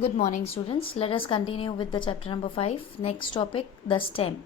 Good morning, students. Let us continue with the chapter number 5. Next topic, the stem.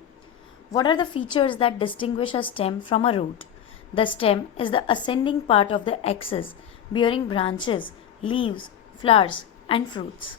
What are the features that distinguish a stem from a root? The stem is the ascending part of the axis, bearing branches, leaves, flowers, and fruits.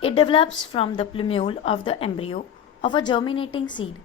It develops from the plumule of the embryo of a germinating seed.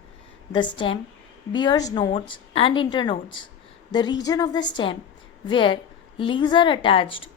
The stem bears nodes and internodes. The region of the stem where leaves are attached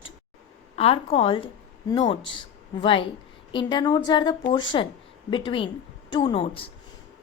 are called nodes, while internodes are the portion between two nodes.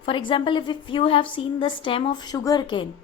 For example, if you have seen the stem of sugar cane,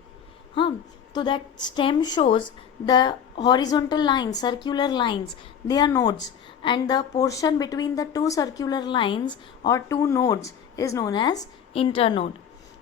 huh, so that stem shows the horizontal lines, circular lines, they are nodes, and the portion between the two circular lines or two nodes is known as internode.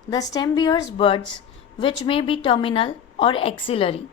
The stem bears buds which may be terminal or axillary.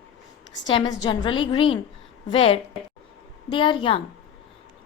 Stem is generally green where they are young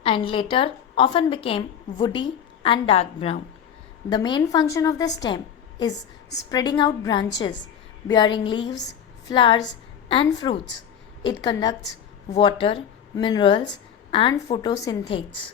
and later often became woody and dark brown. The main function of the stem is spreading out branches, bearing leaves, flowers, and fruits. It conducts water, minerals, and photosynthesis.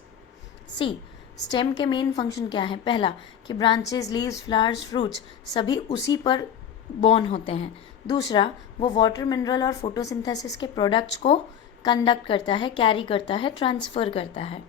See stem के main function क्या है? पहला कि branches, leaves, flowers, fruits सभी उसी पर born होते हैं. दूसरा, वो वाटर, मिनरल और फोटोसिंथेसिस के प्रोडक्ट्स को कंडक्ट करता है, कैरी करता है, ट्रांसफ़र करता है.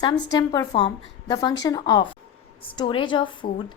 Some stem perform the function of storage of food,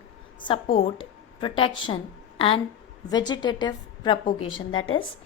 support, protection and vegetative propagation, that is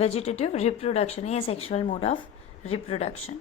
vegetative reproduction, asexual mode of reproduction.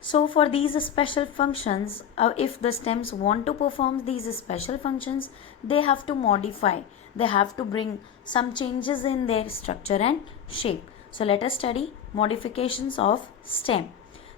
So for these special functions, if the stems want to perform these special functions, they have to modify, they have to bring some changes in their structure and shape. So let us study modifications of stem.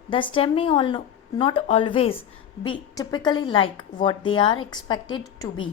The stem may not always be typically like what they are expected to be.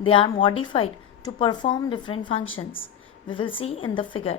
They are modified to perform different functions. We will see in the figure.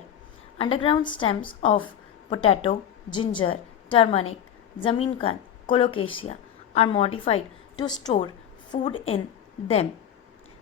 Underground stems of potato, ginger, turmeric, Zaminkan, colocasia are modified to store food in them.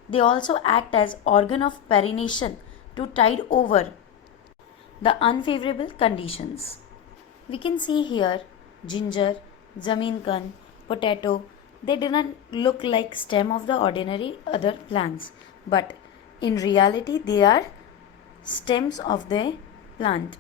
They also act as organ of perennation to tide over the unfavorable conditions. We can see here ginger, Zaminkan, potato. They do not look like stem of the ordinary other plants, but in reality they are stems of the plant.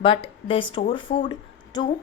But they store food to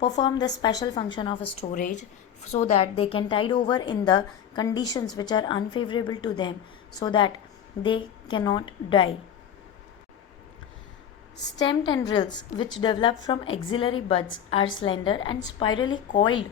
perform the special function of storage so that they can tide over in the conditions which are unfavorable to them so that they cannot die. Stem tendrils which develop from axillary buds are slender and spirally coiled,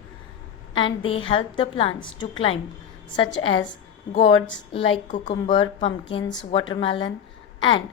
and they help the plants to climb, such as gourds like cucumber, pumpkins, watermelon, and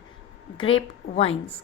grape vines.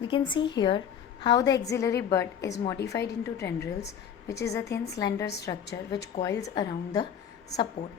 We can see here how the axillary bud is modified into tendrils, which is a thin slender structure which coils around the support.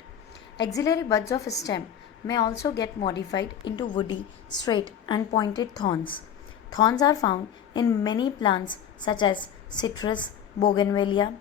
Axillary buds of a stem may also get modified into woody, straight and pointed thorns. Thorns are found in many plants such as citrus, bougainvillea.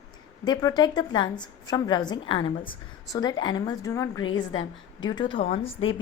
They protect the plants from browsing animals so that animals do not graze them. Due to thorns, they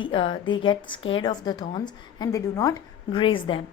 get scared of the thorns and they do not graze them.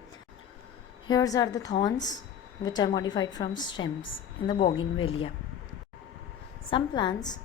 Here are the thorns which are modified from stems in the bougainvillea. Some plants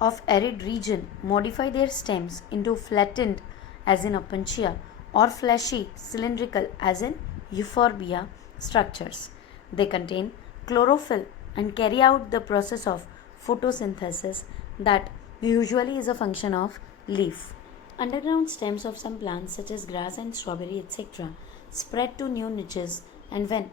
of arid region modify their stems into flattened as in opuntia or fleshy cylindrical as in euphorbia structures. They contain chlorophyll and carry out the process of photosynthesis that usually is a function of leaf. Underground stems of some plants such as grass and strawberry etc. spread to new niches, and when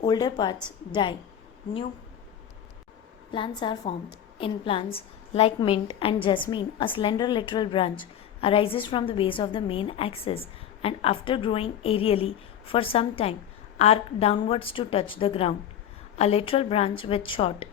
older parts die, new plants are formed. In plants like mint and jasmine, a slender lateral branch arises from the base of the main axis and after growing aerially for some time arc downwards to touch the ground. A lateral branch with short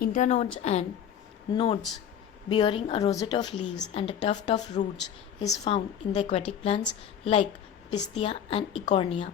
internodes and nodes bearing a rosette of leaves and a tuft of roots is found in the aquatic plants like Pistia and Eichhornia.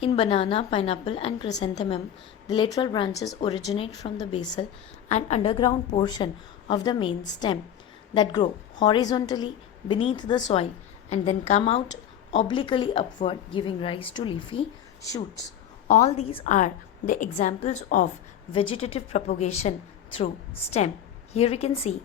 In banana, pineapple and chrysanthemum, the lateral branches originate from the basal and underground portion of the main stem that grow horizontally beneath the soil and then come out obliquely upward, giving rise to leafy shoots. All these are the examples of vegetative propagation through stem. Here we can see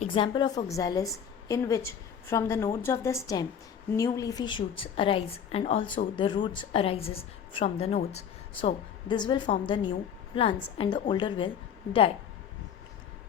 example of oxalis, in which from the nodes of the stem new leafy shoots arise and also the roots arises from the nodes. So this will form the new plants and the older will die.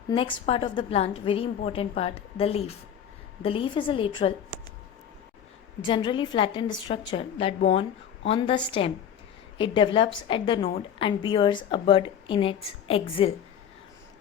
Next part of the plant, very important part, the leaf. The leaf is a lateral, generally flattened structure that born on the stem. It develops at the node and bears a bud in its axil.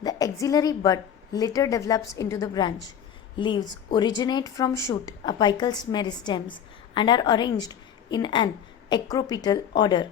The axillary bud later develops into the branch. Leaves originate from shoot apical meristems and are arranged in an acropetal order.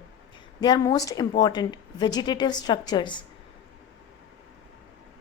They are most important vegetative structures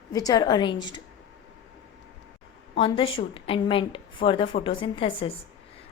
which are arranged on the shoot and meant for the photosynthesis.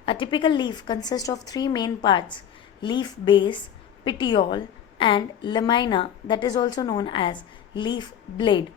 A typical leaf consists of three main parts: leaf base, petiole, and lamina, that is also known as leaf blade.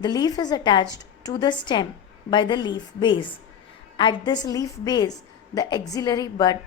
The leaf is attached to the stem by the leaf base. At this leaf base, the axillary bud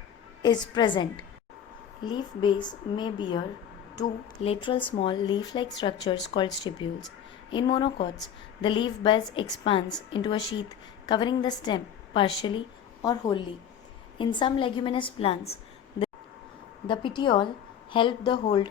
is present. Leaf base may bear two lateral small leaf-like structures called stipules. In monocots, the leaf base expands into a sheath covering the stem partially or wholly. In some leguminous plants, the petiole help the hold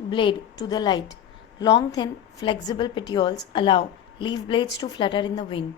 blade to the light. Long, thin, flexible petioles allow leaf blades to flutter in the wind,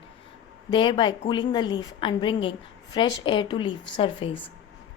thereby cooling the leaf and bringing fresh air to leaf surface.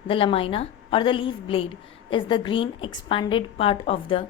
The lamina or the leaf blade is the green expanded part of the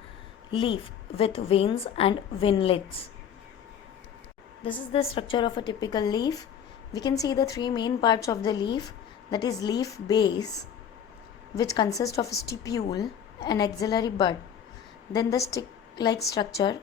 leaf with veins and vinelets. This is the structure of a typical leaf. We can see the three main parts of the leaf, that is leaf base, which consists of a stipule and axillary bud. Then the stick-like structure,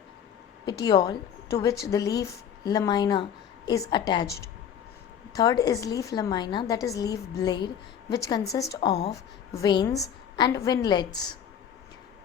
petiole, to which the leaf lamina is attached. Third is leaf lamina, that is leaf blade, which consists of veins and vinelets.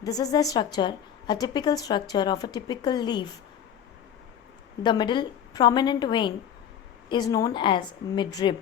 This is the structure, a typical structure of a typical leaf. The middle prominent vein is known as midrib.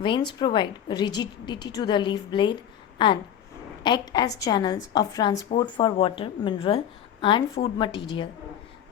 Veins provide rigidity to the leaf blade and act as channels of transport for water, mineral, and food material.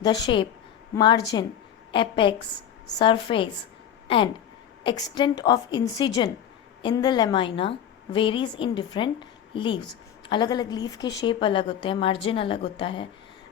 The shape, margin, apex, surface, and extent of incision in the lamina varies in different leaves. अलग अलग leaf के shape अलग होते हैं, margin अलग होता है,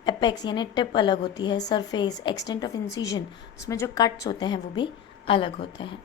apex यानी टिप अलग होती है, सरफेस, एक्सटेंट ऑफ इंसिजन, उसमें जो कट्स होते हैं वो भी अलग होते हैं.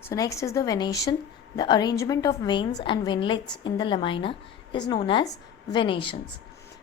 So next is the venation. The arrangement of veins and veinlets in the lamina is known as venations.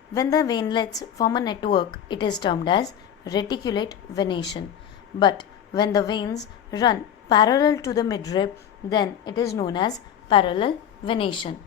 When the veinlets form a network, it is termed as reticulate venation. But when the veins run parallel to the midrib, then it is known as parallel venation.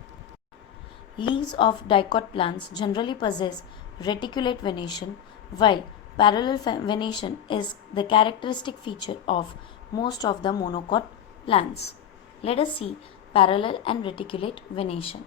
Leaves of dicot plants generally possess reticulate venation, while parallel venation is the characteristic feature of most of the monocot plants. Let us see parallel and reticulate venation.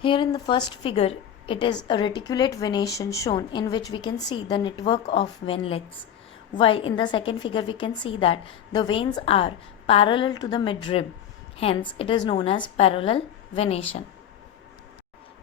Here in the first figure, it is a reticulate venation shown, in which we can see the network of veinlets, while in the second figure we can see that the veins are parallel to the midrib, hence it is known as parallel venation.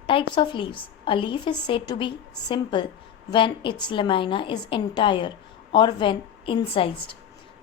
Types of leaves. A leaf is said to be simple when its lamina is entire or when incised.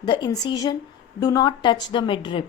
The incision do not touch the midrib.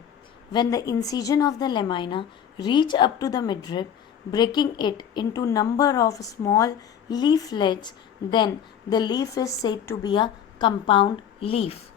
When the incision of the lamina reach up to the midrib, breaking it into number of small leaflets, then the leaf is said to be a compound leaf.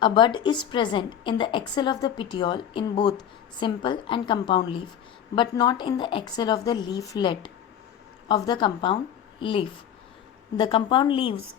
A bud is present in the axil of the petiole in both simple and compound leaf, but not in the axil of the leaflet of the compound leaf. The compound leaves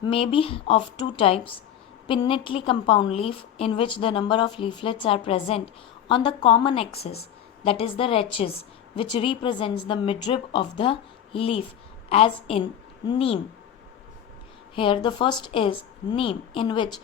may be of two types: pinnately compound leaf, in which the number of leaflets are present on the common axis, that is the rachis, which represents the midrib of the leaf, as in neem. Here the first is neem, in which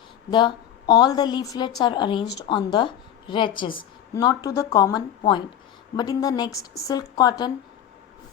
all the leaflets are arranged on the rachis, not to the common point. But in the next silk cotton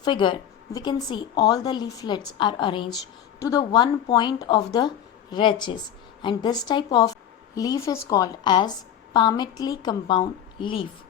figure, we can see all the leaflets are arranged to the one point of the rachis, and this type of leaf is called as palmately compound leaf.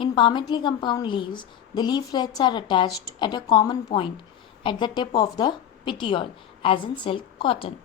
In palmately compound leaves, The leaflets are attached at a common point at the tip of the petiole, as in silk cotton.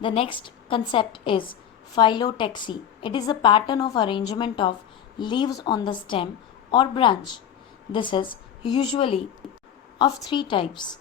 The next concept is phyllotaxy. It is a pattern of arrangement of leaves on the stem or branch. This is usually of three types: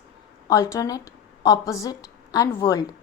alternate, opposite, and whorled.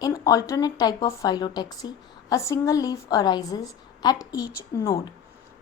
In alternate type of phyllotaxy, a single leaf arises at each node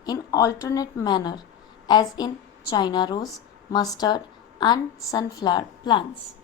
in alternate manner, as in China rose, mustard, and sunflower plants.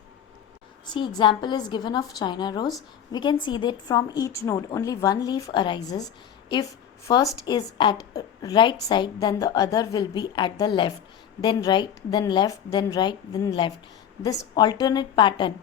See, example is given of China rose. We can see that from each node only one leaf arises. If first is at right side, then the other will be at the left, then right, then left, then right, then left. This alternate pattern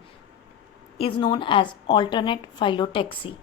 is known as alternate phyllotaxy.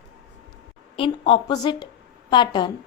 In opposite pattern,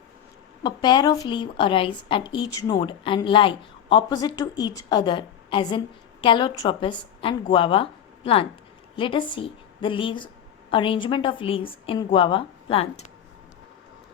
a pair of leaves arise at each node and lie opposite to each other, as in Calotropis and guava plant. Let us see the leaves arrangement of leaves in guava plant.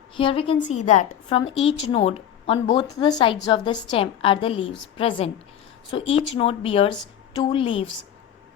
Here we can see that from each node on both the sides of the stem are the leaves present. So each node bears two leaves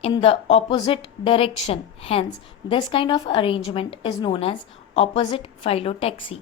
in the opposite direction. Hence, this kind of arrangement is known as opposite phyllotaxy.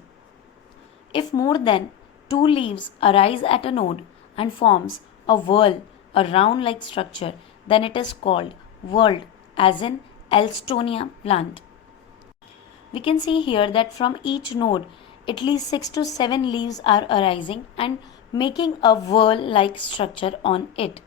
If more than two leaves arise at a node and forms a whorl, a round-like structure, then it is called whorled, as in Alstonia plant. We can see here that from each node at least 6 to 7 leaves are arising and making a whorl-like structure on it.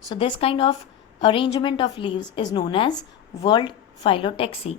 So this kind of arrangement of leaves is known as whorled phyllotaxy.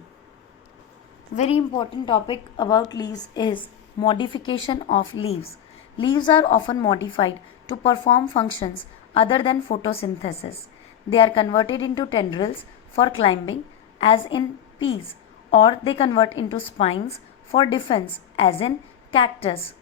Very important topic about leaves is modification of leaves. Leaves are often modified to perform functions other than photosynthesis. They are converted into tendrils for climbing, as in peas, or they convert into spines for defense, as in cactus.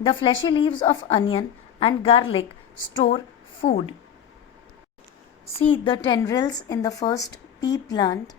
The fleshy leaves of onion and garlic store food. See the tendrils in the first pea plant,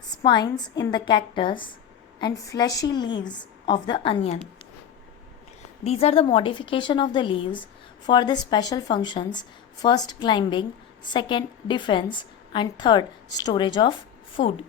spines in the cactus, and fleshy leaves of the onion. These are the modification of the leaves for the special functions: first climbing, second defense, and third storage of food.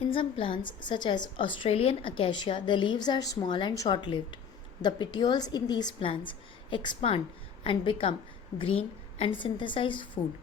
In some plants such as Australian acacia, the leaves are small and short-lived. The petioles in these plants expand and become green and synthesize food.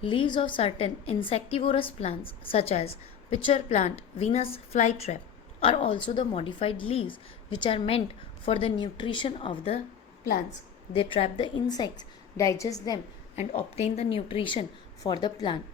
Leaves of certain insectivorous plants such as pitcher plant, Venus flytrap, are also the modified leaves which are meant for the nutrition of the plants. They trap the insects, digest them, and obtain the nutrition for the plant,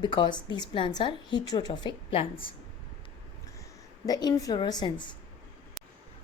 because these plants are heterotrophic plants. The inflorescence.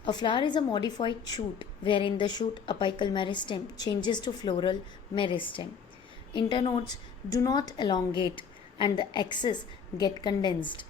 A flower is a modified shoot wherein the shoot apical meristem changes to floral meristem. Internodes do not elongate and the axis get condensed.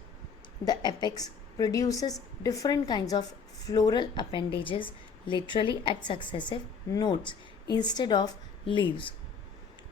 The apex produces different kinds of floral appendages laterally at successive nodes instead of leaves.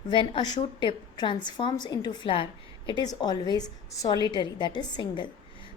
When a shoot tip transforms into flower, it is always solitary, that is single.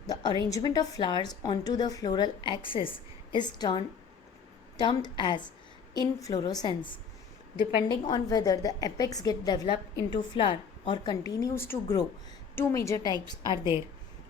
The arrangement of flowers onto the floral axis is termed as inflorescence. Depending on whether the apex gets developed into flower or continues to grow, two major types are there.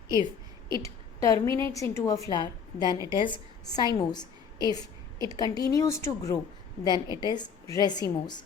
If it terminates into a flower, then it is cymose. If it continues to grow, then it is racemose.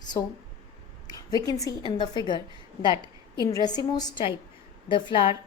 So, we can see in the figure that in racemose type, the flower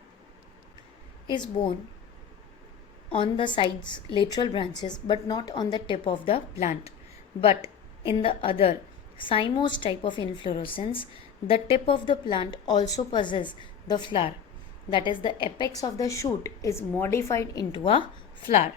is borne on the sides, lateral branches, but not on the tip of the plant. But in the other cymose type of inflorescence, the tip of the plant also possesses the flower. That is, the apex of the shoot is modified into a flower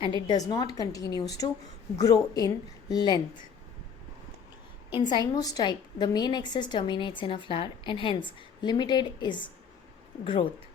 and it does not continues to grow in length. In cymose type, the main axis terminates in a flower and hence limited is growth.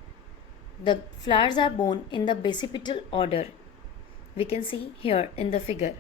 The flowers are borne in the basipetal order. We can see here in the figure.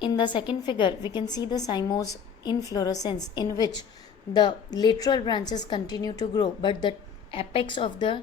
In the second figure, we can see the cymose inflorescence in which the lateral branches continue to grow, but the apex of the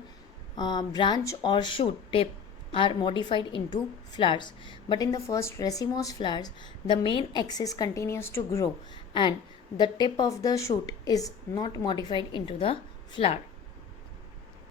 branch or shoot tip are modified into flowers. But in the first racemose flowers, the main axis continues to grow and the tip of the shoot is not modified into the flower.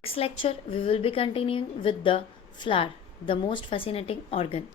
Next lecture, we will be continuing with the flower, the most fascinating organ.